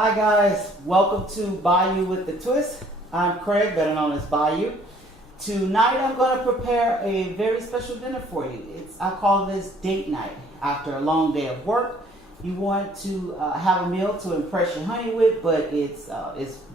Hi guys, welcome to Bayou with the Twist. I'm Craig, better known as Bayou. Tonight I'm going to prepare a very special dinner for you. I call this date night. After a long day of work, you want to have a meal to impress your honey with, but it's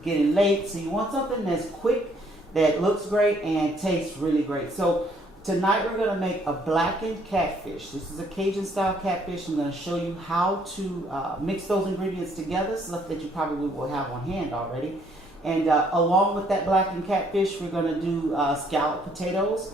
getting late, so you want something that's quick, that looks great, and tastes really great. So tonight we're going to make a blackened catfish. This is a Cajun style catfish. I'm going to show you how to mix those ingredients together, stuff that you probably will have on hand already. And along with that blackened catfish, we're going to do scalloped potatoes.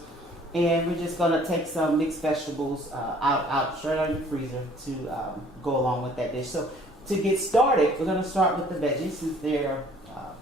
And we're just going to take some mixed vegetables out straight out of the freezer to go along with that dish. So to get started, we're going to start with the veggies since they're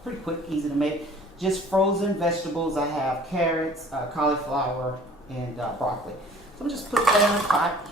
pretty quick, easy to make. Just frozen vegetables. I have carrots, cauliflower, and broccoli. So I'm just put that in a pot.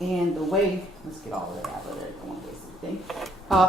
And the way, let's get all of that out of there, don't want to waste anything.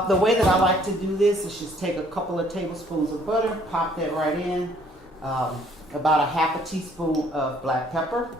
The way that I like to do this is just take a couple of tablespoons of butter, pop that right in, about a half a teaspoon of black pepper,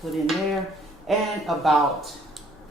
put in there, and about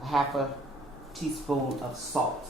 a half a teaspoon of salt.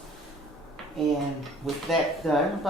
And with that done,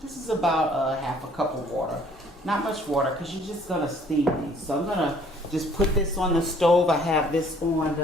this is about half a cup of water. Not much water because you're just going to steam these. So I'm going to just put this on the stove. I have this on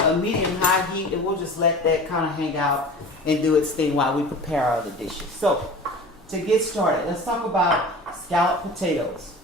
a medium-high heat, and we'll just let that kind of hang out and do its thing while we prepare our other dishes. So to get started, let's talk about scalloped potatoes.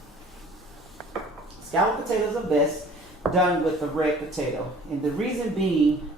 Scalloped potatoes are best done with a red potato. And the reason being,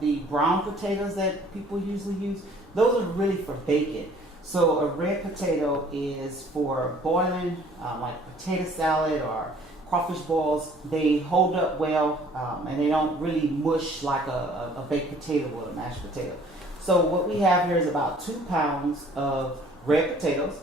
the brown potatoes that people usually use, those are really for bacon. So a red potato is for boiling, like potato salad or crawfish balls. They hold up well, and they don't really mush like a baked potato would, a mashed potato. So what we have here is about 2 pounds of red potatoes,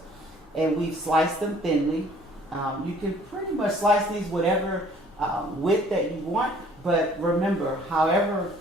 and we've sliced them thinly. You can pretty much slice these whatever width that you want, but remember, however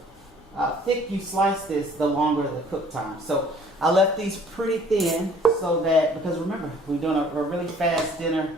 thick you slice this, the longer the cook time. So I left these pretty thin so that, because remember, we're doing a really fast dinner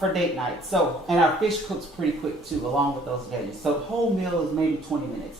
for date night. So, and our fish cooks pretty quick too, along with those veggies. So the whole meal is maybe 20 minutes.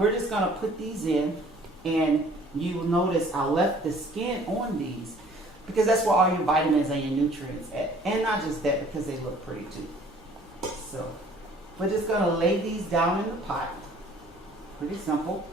We're just gonna put these in, and you will notice I left the skin on these because that's where all your vitamins and your nutrients at. And not just that, because they look pretty too. So we're just gonna lay these down in the pot. Pretty simple.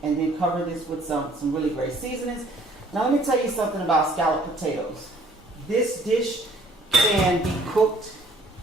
And then cover this with some really great seasonings. Now let me tell you something about scalloped potatoes. This dish can be cooked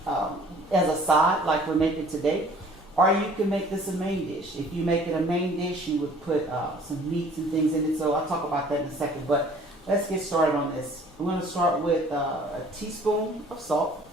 as a side like we're making today, or you can make this a main dish. If you make it a main dish, you would put some meats and things in it. So I'll talk about that in a second, but let's get started on this. I'm going to start with a teaspoon of salt.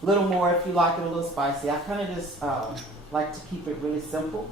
A little more if you like it a little spicy. I kind of just like to keep it really simple.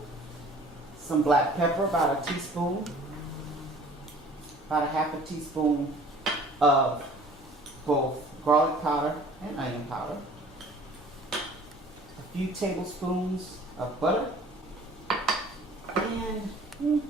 Some black pepper, about a teaspoon. About a half a teaspoon of both garlic powder and onion powder. A few tablespoons of butter. And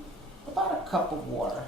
about a cup of water.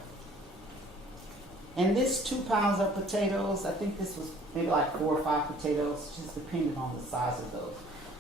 And this 2 pounds of potatoes, I think this was maybe like 4 or 5 potatoes, just depending on the size of those.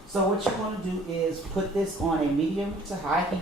So what you want to do is put this on a medium to high heat.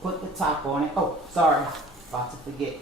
Put the top on it. Oh, sorry, about to forget.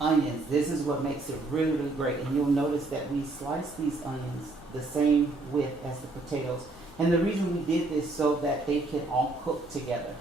Onions. This is what makes it really, really great. And you'll notice that we slice these onions the same width as the potatoes. And the reason we did this so that they can all cook together.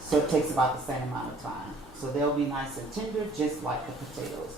So it takes about the same amount of time. So they'll be nice and tender, just like the potatoes.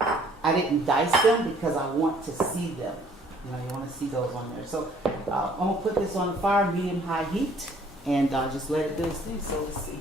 I didn't dice them because I want to see them. You know, you want to see those on there. So I'm going to put this on the fire, medium-high heat. And just let it do its thing. So let's see.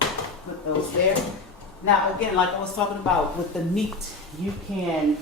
Put those there. Now again, like I was talking about with the meat, you can,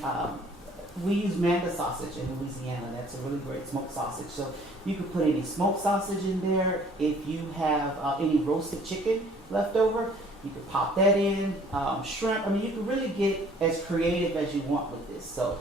we use manga sausage in Louisiana. That's a really great smoked sausage. So you can put any smoked sausage in there. If you have any roasted chicken left over, you can pop that in. Shrimp. I mean, you can really get as creative as you want with this. So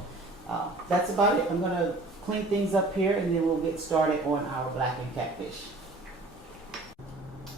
that's about it. I'm going to clean things up here, and then we'll get started on our blackened catfish.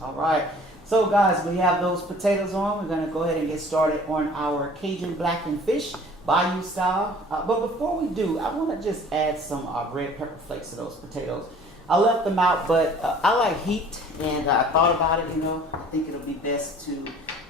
All right, so guys, we have those potatoes on. We're going to go ahead and get started on our Cajun blackened fish, Bayou style. But before we do, I want to just add some red pepper flakes to those potatoes. I left them out, but I like heat, And I thought about it, you know, I think it'll be best to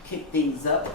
kick things up.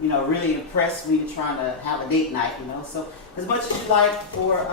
You know, really impress when you're trying to have a date night, you know. So as much as you like, or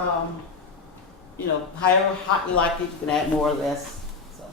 you know, however hot you like it, you can add more or less. So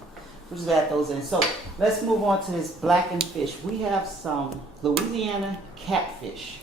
we'll just add those in. So let's move on to this blackened fish. We have some Louisiana catfish.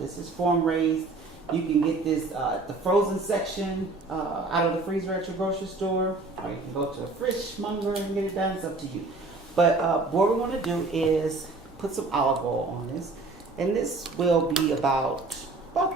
This is farm raised. You can get this at the frozen section out of the freezer at your grocery store, or you can go to a fishmonger and get it done. It's up to you. But what we're going to do is put some olive oil on this, and this will be about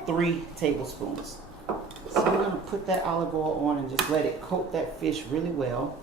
3 tablespoons. So we're going to put that olive oil on and just let it coat that fish really well.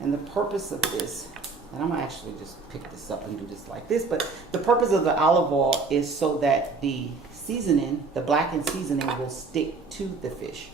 And the purpose of this, and I'm going to actually just pick this up and do this like this, but the purpose of the olive oil is so that the seasoning, the blackened seasoning, will stick to the fish.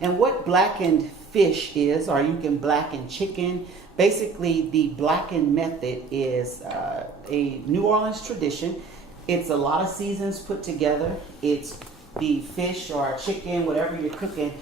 And what blackened fish is, or you can blacken chicken, basically the blackened method is a New Orleans tradition. It's a lot of seasons put together. It's the fish or chicken, whatever you're cooking,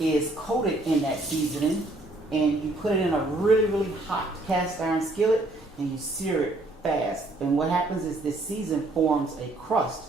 is coated in that seasoning, and you put it in a really, really hot cast iron skillet, and you sear it fast. And what happens is this season forms a crust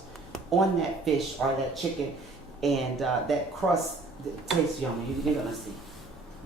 on that fish or that chicken, and that crust tastes yummy. You're gonna see.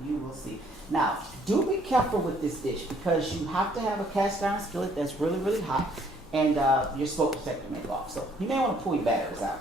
You will see. Now, do be careful with this dish, because you have to have a cast iron skillet that's really, really hot, and your smoke detector may go off. So you may want to pull your batteries out.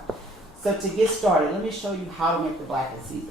So to get started, let me show you how to make the blackened season.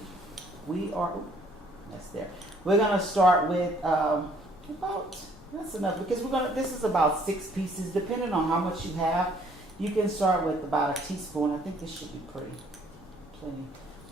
That's there. We're gonna start with that's enough, because this is about 6 pieces, depending on how much you have. You can start with about a teaspoon. I think this should be plenty.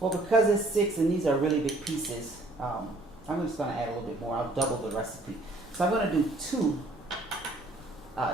Well, because it's 6 and these are really big pieces, I'm just gonna add a little bit more. I'll double the recipe. So I'm gonna do 2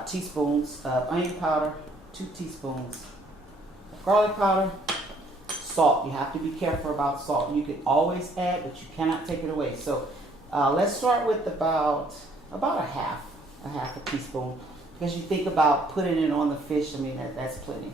teaspoons of onion powder, 2 teaspoons of garlic powder, salt. You have to be careful about salt. You can always add, but you cannot take it away. So let's start with about a half a teaspoon, because you think about putting it on the fish. I mean, that's plenty.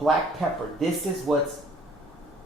Black pepper. This is what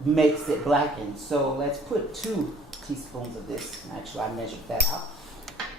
makes it blackened. So let's put 2 teaspoons of this. Actually, I measured that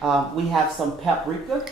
out. We have some paprika.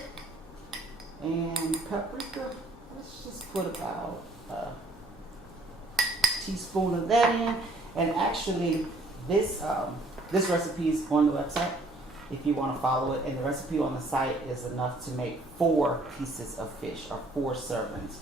And paprika, let's just put about a teaspoon of that in. And actually, this recipe is on the website if you want to follow it. And the recipe on the site is enough to make 4 pieces of fish, or 4 servings.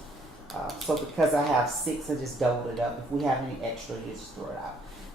So because I have 6, I just doubled it up. If we have any extra, you just throw it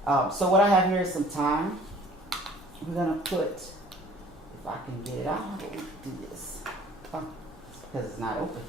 out. So what I have here is some thyme. We're going to put, if I can get it out, how do we do this? Because it's not open.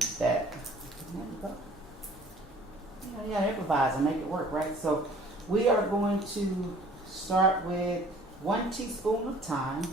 Use that. There we go. You gotta improvise and make it work, right? So we are going to start with 1 teaspoon of thyme,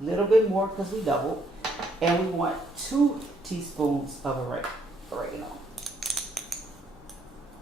a little bit more because we doubled, and we want 2 teaspoons of oregano.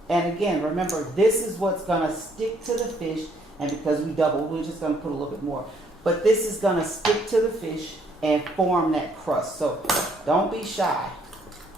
And again, remember, this is what's gonna stick to the fish, and because we doubled, we're just gonna put a little bit more. But this is gonna stick to the fish and form that crust. So don't be shy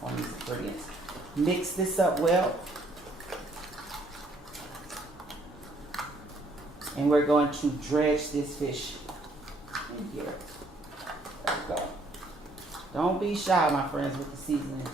on these ingredients. Mix this up well. And we're going to dredge this fish in here. There we go. Don't be shy, my friends, with the seasoning.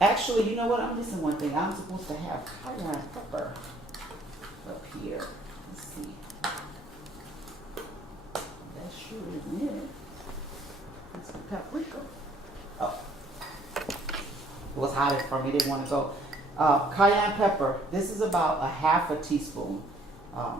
Actually, you know what? I'm missing one thing. I'm supposed to have cayenne pepper up here. Let's see. That sure isn't it. That's some paprika. Oh. It was hiding from me. Didn't want to go. Cayenne pepper. This is about a half a teaspoon.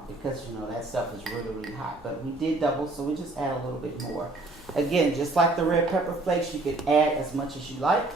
Because, you know, that stuff is really, really hot. But we did double, so we just add a little bit more. Again, just like the red pepper flakes, you can add as much as you like.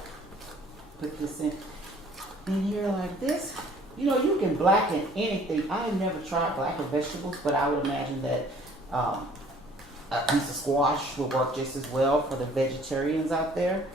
Put this in here like this. You know, you can blacken anything. I have never tried blackened vegetables, but I would imagine that a piece of squash will work just as well for the vegetarians out there.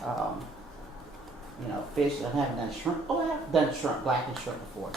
You know, fish. I haven't done shrimp. Oh, I have done shrimp, blackened shrimp before.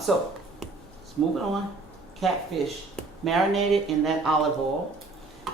So, moving on. Catfish, marinated in that olive oil.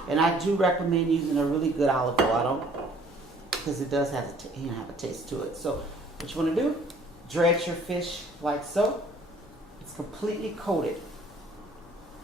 And I do recommend using a really good olive oil. I don't, because it does have a taste to it. So what you want to do, dredge your fish like so. It's completely coated.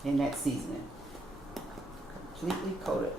in that seasoning. Completely coated.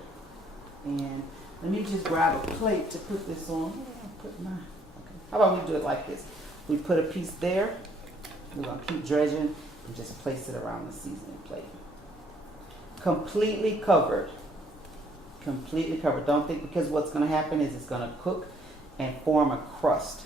And let me just grab a plate to put this on. How about we do it like this? We put a piece there. We're going to keep dredging and just place it around the seasoning plate. Completely covered. Completely covered. Don't think because what's going to happen is it's going to cook and form a crust.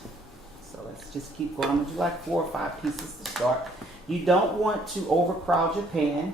So let's just keep going. I'm going to do like 4 or 5 pieces to start. You don't want to overcrowd your pan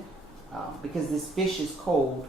because this fish is cold.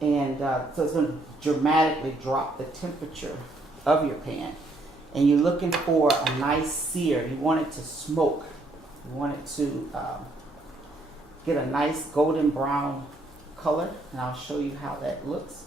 And so it's going to dramatically drop the temperature of your pan. And you're looking for a nice sear. You want it to smoke. You want it to get a nice golden brown color. And I'll show you how that looks.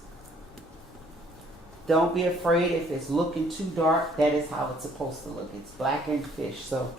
Don't be afraid if it's looking too dark. That is how it's supposed to look. It's blackened fish. So,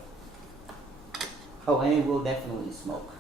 oh, and it will definitely smoke.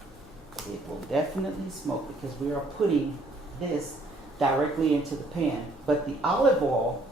It will definitely smoke because we are putting this directly into the pan. But the olive oil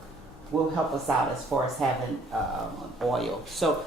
will help us out as far as having oil. So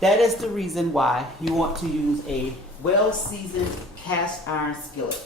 that is the reason why you want to use a well-seasoned cast iron skillet.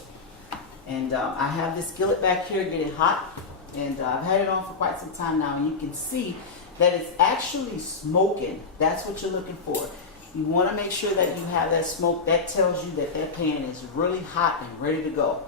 And I have this skillet back here getting hot. And I've had it on for quite some time now. And you can see that it's actually smoking. That's what you're looking for. You want to make sure that you have that smoke. That tells you that that pan is really hot and ready to go.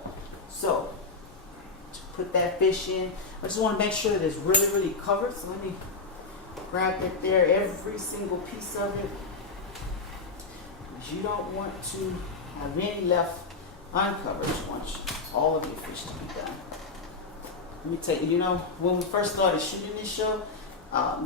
So to put that fish in, I just want to make sure that it's really, really covered. So let me grab it there, every single piece of it. Because you don't want to have any left uncovered. You want all of your fish to be done. Let me tell you, you know, when we first started shooting this show,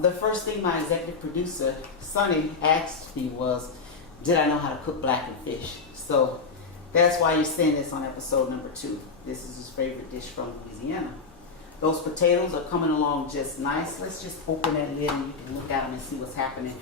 the first thing my executive producer, Sonny, asked me was, did I know how to cook blackened fish? So that's why you're seeing this on episode number 2. This is his favorite dish from Louisiana. Those potatoes are coming along just nice. Let's just open that lid and you can look at them and see what's happening.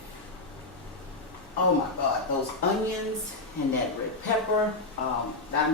Oh my God, those onions and that red pepper.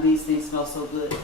These things smell so good.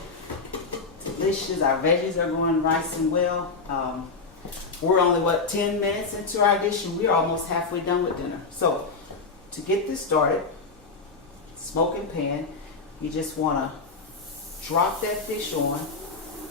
Delicious. Our veggies are going nice and well. We're only, 10 minutes into our dish and we're almost halfway done with dinner. So to get this started, smoking pan, you just want to drop that fish on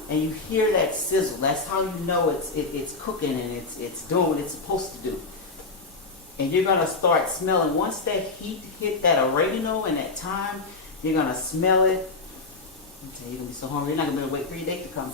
and you hear that sizzle. That's how you know it's cooking and it's doing what it's supposed to do. And you're going to start smelling. Once that heat hit that oregano and that thyme, you're going to smell it. You're going to be so hungry, you're not going to be able to wait for your date to come.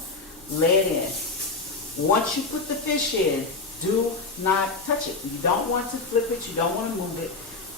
Lay it in. Once you put the fish in, do not touch it. You don't want to flip it. You don't want to move it.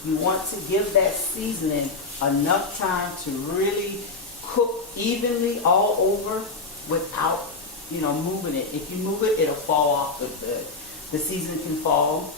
You want to give that seasoning enough time to really cook evenly all over without, moving it. If you move it, it'll fall off. The seasoning can fall,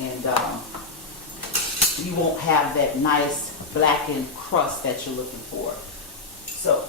and you won't have that nice blackened crust that you're looking for. So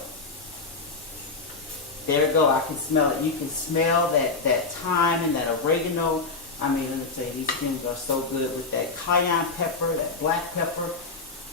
there you go. I can smell it. You can smell that thyme and that oregano. I mean, let me tell you, these things are so good with that cayenne pepper, that black pepper.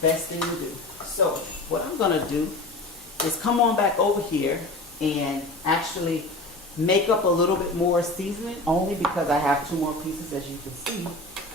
Best thing to do. So what I'm going to do is come on back over here and actually make up a little bit more seasoning, only because I have 2 more pieces. As you can see,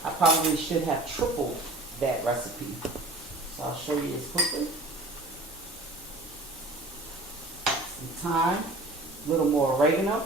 I probably should have tripled that recipe. So I'll show you this quickly. Some thyme, a little more oregano.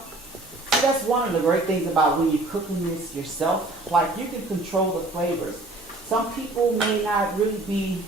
See, that's one of the great things about when you're cooking this yourself. Like, you can control the flavors. Some people may not really be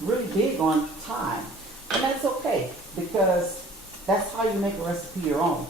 really big on thyme, and that's okay because that's how you make a recipe your own.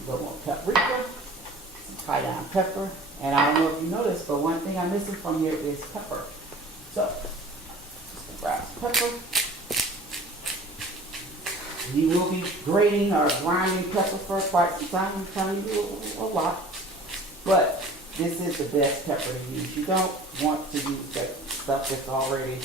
A little more paprika, some cayenne pepper, and I don't know if you noticed, but one thing I'm missing from here is pepper. So, just grab some pepper. You will be grating or grinding pepper for quite some time. I'm trying to do a lot, but this is the best pepper to use. You don't want to use that stuff that's already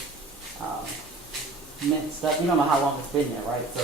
minced up. You don't know how long it's been there, right? So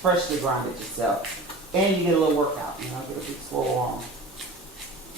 freshly grind it yourself. And you get a little workout, get a big slow arm.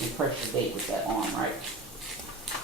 And press your bait with that arm, right?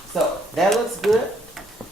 So that looks good.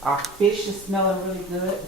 Our fish is smelling really good.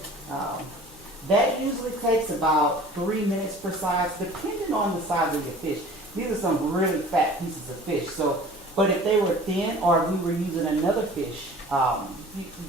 That usually takes about 3 minutes per size, depending on the size of your fish. These are some really fat pieces of fish. So, but if they were thin or if we were using another fish,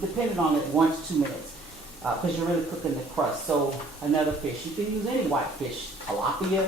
depending on it, 1 to 2 minutes. because you're really cooking the crust. So another fish, you can use any white fish, tilapia,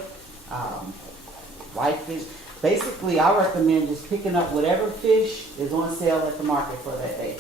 whitefish. Basically, I recommend just picking up whatever fish is on sale at the market for that day,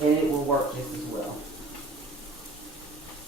and it will work just as well.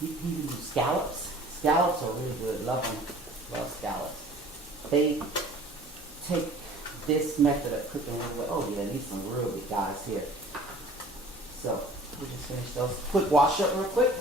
You can use scallops. Scallops are really good. Love them. Love scallops. They take this method of cooking really well. Oh yeah, these some real big guys here. So we just finish those. Quick wash up real quick,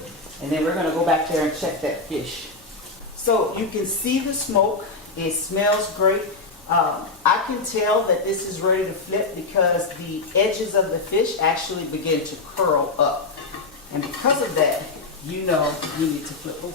and then we're gonna go back there and check that fish. So you can see the smoke. It smells great. I can tell that this is ready to flip because the edges of the fish actually begin to curl up. And because of that, you know you need to flip them.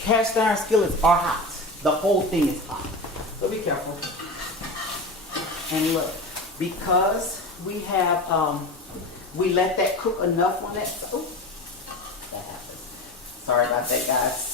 Cast iron skillets are hot. The whole thing is hot. So be careful. And look, because we have, we let that cook enough on that. Oh, that happens. Sorry about that, guys.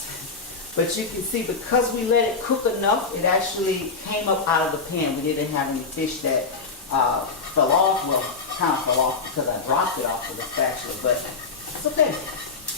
But you can see because we let it cook enough, it actually came up out of the pan. We didn't have any fish that fell off. Well, kind of fell off because I dropped it off with the spatula, but it's okay.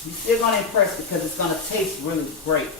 You're still going to impress because it's going to taste really great.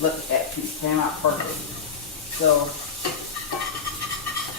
Look at that piece. Came out perfect. So,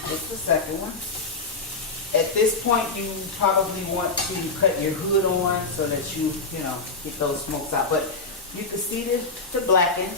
it's the second one. At this point, you probably want to cut your hood on so that you know, get those smokes out. But you can see the blackened,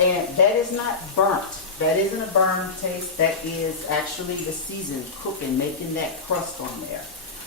and that is not burnt. That isn't a burn taste. That is actually the seasoned cooking, making that crust on there.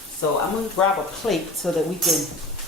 So I'm going to grab a plate so that we can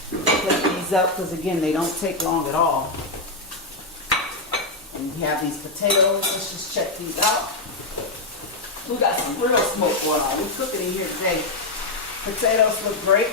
plate these up, because again, they don't take long at all. And we have these potatoes. Let's just check these out. We got some real smoke going on. We're cooking in here today. Potatoes look great.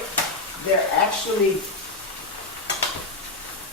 They're actually,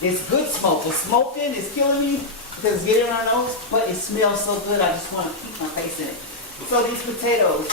it's good smoke. The smoking is killing me because it's getting on our nose, but it smells so good. I just want to keep my face in it. So these potatoes,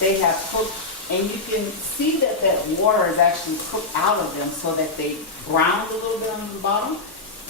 they have cooked, and you can see that that water is actually cooked out of them so that they browned a little bit on the bottom.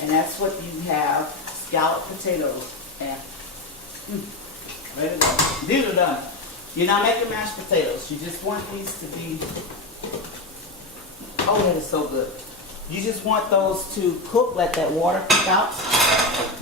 And that's what you have, scalloped potatoes. And ready to go. These are done. You're not making mashed potatoes. You just want these to be, oh, that is so good. You just want those to cook, let that water cook out.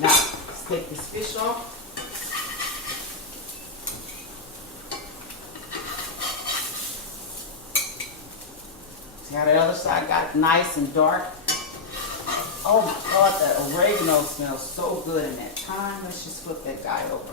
Now, let's take this fish off. See how the other side got nice and dark? Oh my God, that oregano smells so good in that time. Let's just flip that guy over.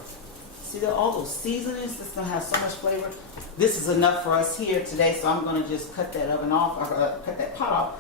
See all those seasonings that's gonna have so much flavor. This is enough for us here today, so I'm gonna just cut that oven off, or cut that pot off,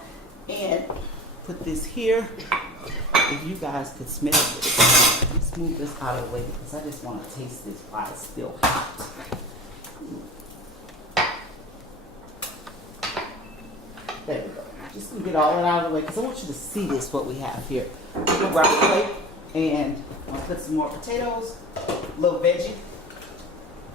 and put this here. If you guys could smell this, let's move this out of the way because I just want to taste this while it's still hot. There we go. Just gonna get all that out of the way because I want you to see this, what we have here. We're gonna grab a plate and I'll put some more potatoes, a little veggie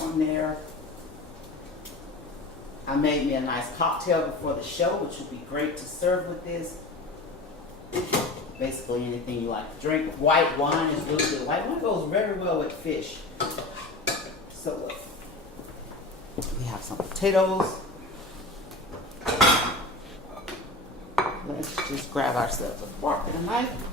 on there. I made me a nice cocktail before the show, which would be great to serve with this. Basically anything you like to drink. White wine is really good. White wine goes very well with fish. So we have some potatoes. Let's just grab ourselves a fork and a knife.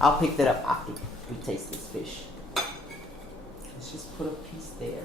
I'll pick that up after we taste this fish. Let's just put a piece there.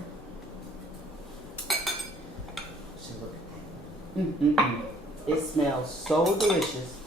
Just look at that. It smells so delicious.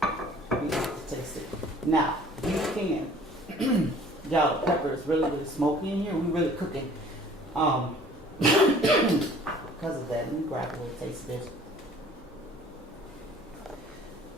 We have to taste it. Now, you can. Y'all, the pepper is really, really smoky in here. We're really cooking. Because of that, let me grab a little taste of this.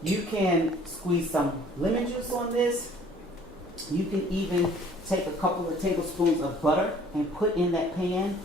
You can squeeze some lemon juice on this. You can even take a couple of tablespoons of butter and put in that pan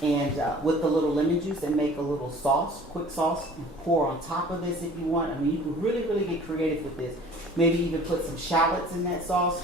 and with the little lemon juice and make a little sauce, quick sauce, and pour on top of this if you want. I mean, you can really, really get creative with this. Maybe even put some shallots in that sauce.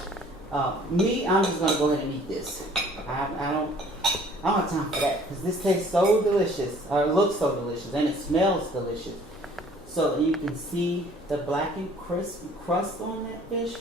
I'm just going to go ahead and eat this. I don't have time for that because this tastes so delicious, or it looks so delicious, and it smells delicious. So you can see the blackened crisp crust on that fish.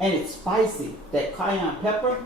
and it's spicy. That cayenne pepper,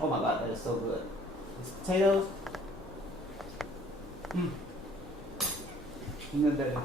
oh my God, that is so good. These potatoes, you know that is.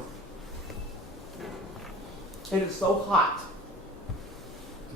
It is so hot,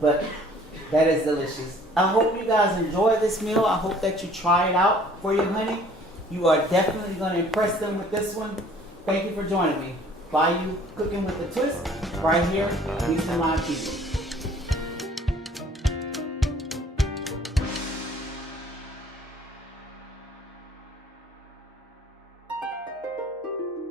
but that is delicious. I hope you guys enjoy this meal. I hope that you try it out for your honey. You are definitely going to impress them with this one. Thank you for joining me. Bayou Cooking with a Twist, right here, Houston Live TV.